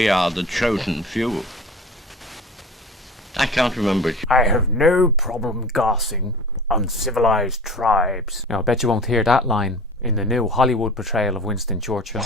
We are the chosen few. I can't remember it. I have no problem gassing uncivilized tribes. Now, I bet you won't hear that line in the new Hollywood portrayal of Winston Churchill.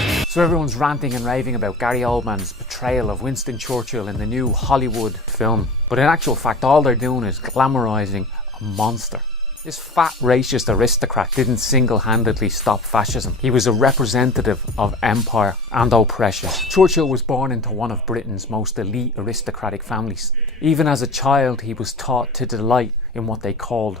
So everyone's ranting and raving about Gary Oldman's portrayal of Winston Churchill in the new Hollywood film. But in actual fact, all they're doing is glamorising a monster. This fat racist aristocrat didn't single-handedly stop fascism. He was a representative of empire and oppression. Churchill was born into one of Britain's most elite aristocratic families. Even as a child, he was taught to delight in what they called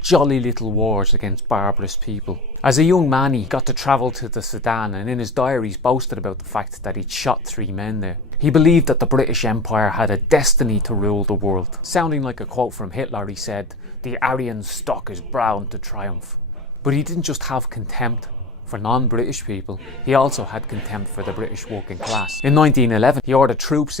jolly little wars against barbarous people. As a young man, he got to travel to the Sudan, and in his diaries boasted about the fact that he'd shot 3 men there. He believed that the British Empire had a destiny to rule the world. Sounding like a quote from Hitler, he said, "The Aryan stock is bound to triumph." But he didn't just have contempt for non-British people, he also had contempt for the British working class. In 1911, he ordered troops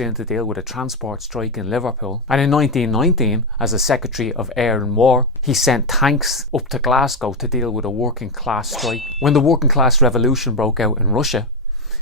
in to deal with a transport strike in Liverpool, and in 1919, as a Secretary of Air and War, he sent tanks up to Glasgow to deal with a working class strike. When the working class revolution broke out in Russia,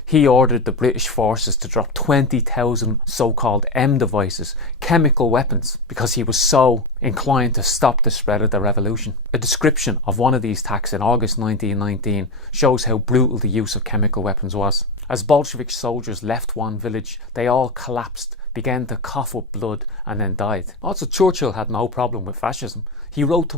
he ordered the British forces to drop 20,000 so-called M devices, chemical weapons, because he was so inclined to stop the spread of the revolution. A description of one of these attacks in August 1919 shows how brutal the use of chemical weapons was. As Bolshevik soldiers left one village, they all collapsed, began to cough up blood and then died. Also, Churchill had no problem with fascism. He wrote to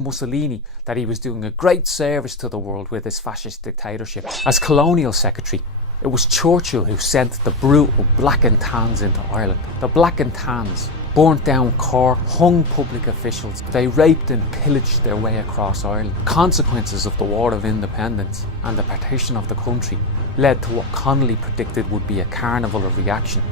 Mussolini that he was doing a great service to the world with his fascist dictatorship. As colonial secretary, it was Churchill who sent the brutal Black and Tans into Ireland. The Black and Tans burnt down Cork, hung public officials. They raped and pillaged their way across Ireland. Consequences of the War of Independence and the partition of the country led to what Connolly predicted would be a carnival of reaction,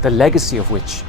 the legacy of which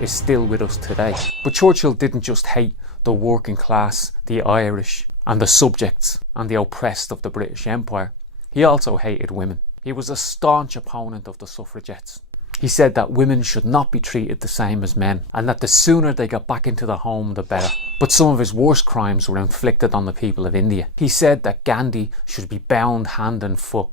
is still with us today. But Churchill didn't just hate the working class, the Irish, and the subjects and the oppressed of the British Empire. He also hated women. He was a staunch opponent of the suffragettes. He said that women should not be treated the same as men, and that the sooner they got back into the home, the better. But some of his worst crimes were inflicted on the people of India. He said that Gandhi should be bound hand and foot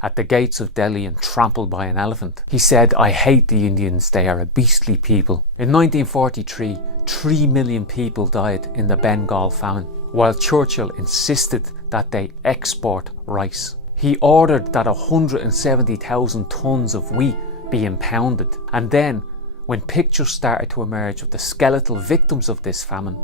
at the gates of Delhi and trampled by an elephant. He said, "I hate the Indians, they are a beastly people." In 1943, 3 million people died in the Bengal famine, while Churchill insisted that they export rice. He ordered that 170,000 tonnes of wheat be impounded, and then, when pictures started to emerge of the skeletal victims of this famine,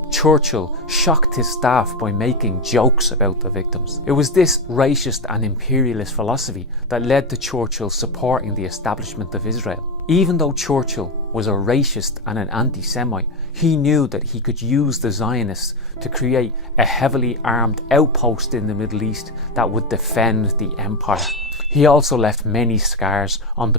Churchill shocked his staff by making jokes about the victims. It was this racist and imperialist philosophy that led to Churchill supporting the establishment of Israel. Even though Churchill was a racist and an anti-Semite, he knew that he could use the Zionists to create a heavily armed outpost in the Middle East that would defend the empire. He also left many scars on the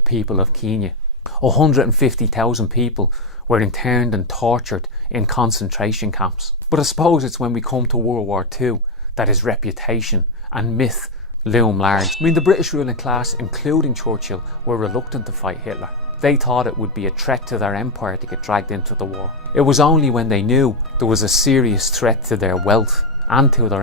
people of Kenya. 150,000 people were interned and tortured in concentration camps. But I suppose it's when we come to World War II that his reputation and myth loom large. I mean, the British ruling class, including Churchill, were reluctant to fight Hitler. They thought it would be a threat to their empire to get dragged into the war. It was only when they knew there was a serious threat to their wealth and to their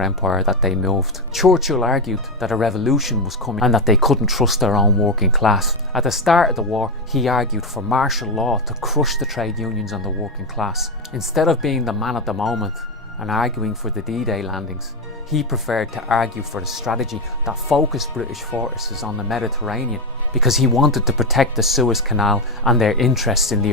empire that they moved. Churchill argued that a revolution was coming and that they couldn't trust their own working class. At the start of the war, he argued for martial law to crush the trade unions and the working class. Instead of being the man at the moment and arguing for the D-Day landings, he preferred to argue for a strategy that focused British forces on the Mediterranean, because he wanted to protect the Suez Canal and their interests in the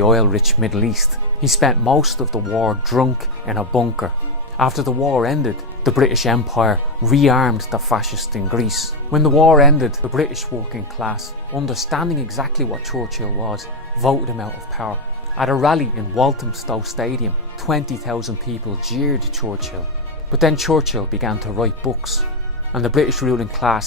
oil-rich Middle East. He spent most of the war drunk in a bunker. After the war ended, the British Empire rearmed the fascists in Greece. When the war ended, the British working class, understanding exactly what Churchill was, voted him out of power. At a rally in Walthamstow Stadium, 20,000 people jeered Churchill. But then Churchill began to write books, and the British ruling class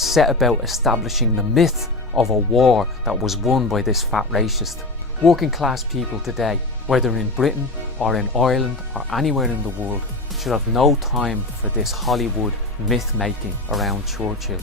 set about establishing the myth of a war that was won by this fat racist. Working class people today, whether in Britain or in Ireland or anywhere in the world, should have no time for this Hollywood myth making around Churchill.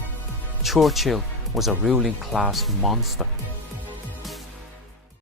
Churchill was a ruling class monster.